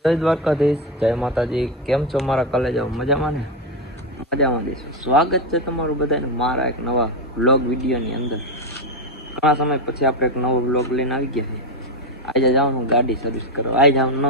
જય દ્વારકાધીશ, જય માતાજી. કેમ છો મારા કલેજાઓ? મજામાં ને? મજામાં દઈશું. સ્વાગત છે તમારું બધાનું મારા એક નવા વ્લોગ વિડીયોની અંદર. ઘણા સમય પછી આપણે એક નવો વ્લોગ લઈને આવી ગયા છીએ. આજે જવાનું ગાડી સર્વિસ કરવા. આજે જવાનું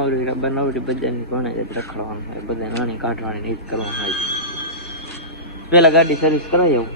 નવરી બજારની ઘણે જ રખડવાનું હોય, બધા નાની કાઢવાની એ જ કરવાનું હોય. પહેલાં ગાડી સર્વિસ કરાવી આવું,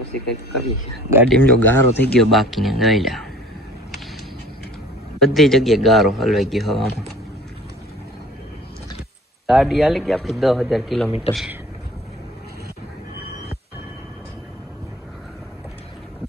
પછી કંઈક કરીએ. ગાડીમાં જો ગારો થઈ ગયો બાકીને જોઈ લે. બધી જગ્યાએ ગારો હલવાઈ ગયો હવામાં. ગાડી હાલી ગઈ આપણી 10,000 કિલોમીટર.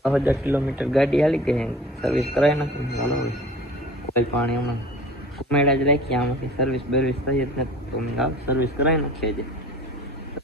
10,000 કિલોમીટર ગાડી હાલી ગઈ. સર્વિસ કરાવી નાખી. કોઈ પાણી હમણાં કુમેડા જ રાખીએ. આમાંથી સર્વિસ બર્વિસ થઈ જ નથી તો મેં સર્વિસ કરાવી નાખીએ છે.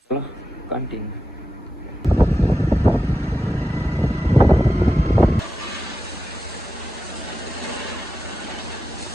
ચલો કન્ટિન્યુ.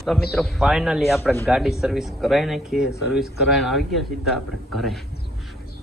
તો મિત્રો ફાઇનલી આપણે ગાડી સર્વિસ કરાવી નાખીએ. સર્વિસ કરાવીને આવી ગયા સીધા આપણે ઘરે.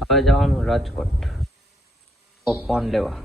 હવે જવાનું રાજકોટ ફોન લેવા.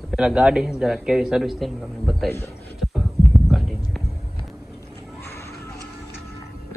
તો પેલા ગાડી જરા કેવી સર્વિસ થઈને તમને બતાવી દઉં.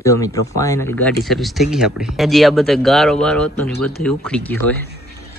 જો મિત્રો ફાઇનલી ગાડી સર્વિસ થઈ ગઈ આપણી. હજી આ બધા ગારો બારો હતો ને બધું ઉખડી ગયું. હવે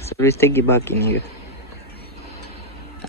સર્વિસ થઈ ગઈ બાકી નહીં.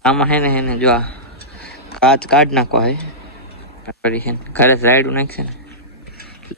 આમાં હેને જો આ કાચ કાઢ નાખવા હે. ઘરે રાયડું નાખશે ને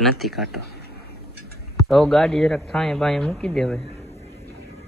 નથી કાઢતો. તો ગાડી જરાક છાંયે બાંયે મૂકી દે. હવે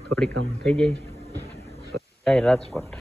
થોડી કમ થઈ જાય રાજકોટ.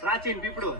પ્રાચીન પીપળો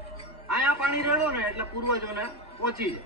આયા પાણી રેડો ને એટલે પૂર્વજોને પહોંચી જાય.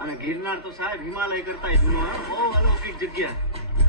અને ગિરનાર તો સાહેબ હિમાલય કરતા જૂનો બહુ અલૌકિક જગ્યા.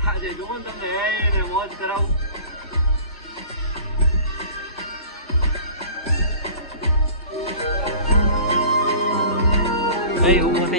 આજે જુઓ ને તમને એને મોજ કરાવું.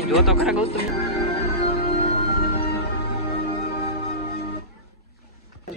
જો તો ખરા Gautam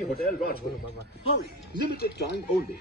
Hotel Rajkot. Hurry, limited time only.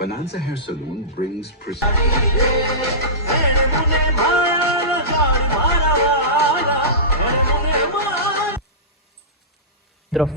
Bonanza Hair Salon brings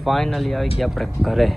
finally આવી ગયા આપણે ઘરે.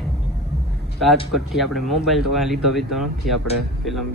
રાજકોટ થી આપણે મોબાઈલ તો કઈ લીધો નથી. આપણે ફિલ્મ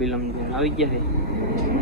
આવી ગયા છે.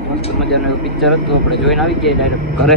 મસ્ત મજાનું એવું પિક્ચર હતું, આપણે જોઈને આવી ગયા ડાયરેક્ટ ઘરે.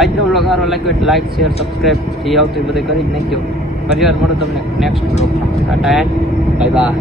આજનો વ્લોગ સારો લાગ્યો એટલે લાઈક શેર સબસ્ક્રાઈબ જે આવતું એ બધે કરી જ નાખ્યો. ફરી વાર મળો તમને નેક્સ્ટ વ્લોગમાં. Tata and bye bye.